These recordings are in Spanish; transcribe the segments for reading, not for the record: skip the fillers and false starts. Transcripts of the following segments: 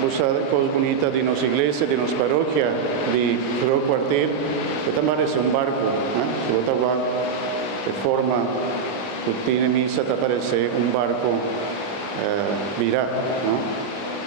Cosa bonita di nostra iglesia, di nostra parroquia, di Rio Quartier, che también è un barco, si vota qua, che forma, tutti in missa, parece un barco virá, ¿no?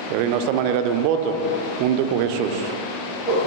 Pero es nuestra manera de un voto, junto con Jesús.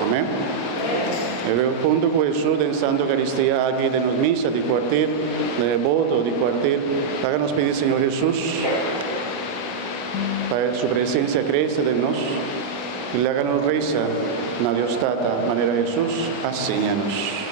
Amén. Junto con Jesús, en Santa Eucaristía, aquí de nos misa, de Quartier, del voto, de Quartier, háganos pedir, Señor Jesús, para su presencia crece de nos, y le háganos reza, na Dios Tata, manera Jesús, asíñanos.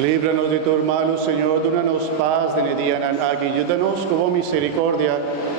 Líbranos de tu malo, Señor, dónanos paz de medianan aquí, ayúdanos con misericordia,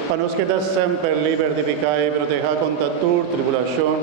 para nos quedar siempre libres de pecado y proteger contra tu tribulación,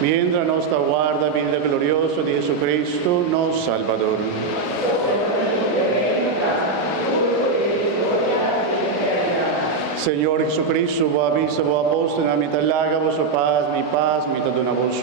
mientras nos aguarda vida gloriosa de Jesucristo, nuestro Salvador. Señor Jesucristo, vos avisa, vos apóstol, a mitad larga vos paz, mitad dona vos.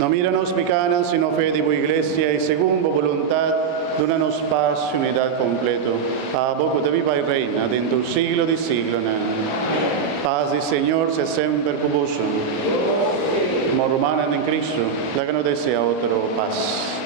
No míranos picanas, sino fe de tu iglesia, y según tu voluntad, dónanos paz y unidad completo. A vos que viva y reina, dentro del siglo de siglo. Paz del Señor se siempre con vos. Como romana en Cristo, la que nos desea otra paz.